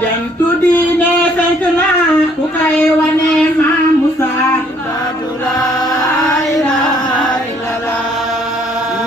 jantu diine fenk na ku kay wane Maam Musa baatu laa ilaaha illallah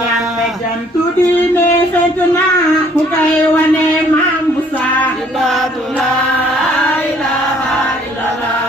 ñamme jantu diine fenk na ku kay wane Maam Musa baatu laa ilaaha illallah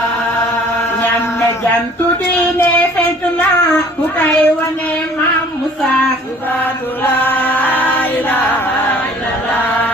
ñamme jantu diine fenk na ku kay wane Maam Musa baatu laa ilaaha illallah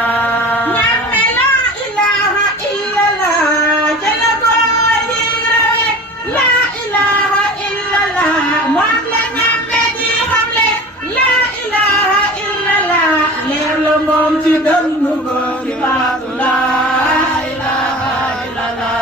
moom ci dënnu ko di baatu laa ilaaha illallah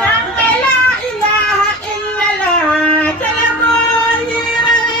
ñambe laa ilaaha illallah te la ko yi rawe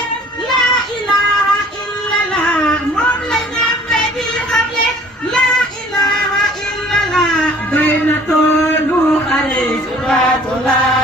laa ilaaha illallah moom la ñambe di xamle laa ilaaha illallah doy na toolu xale ci baatu laa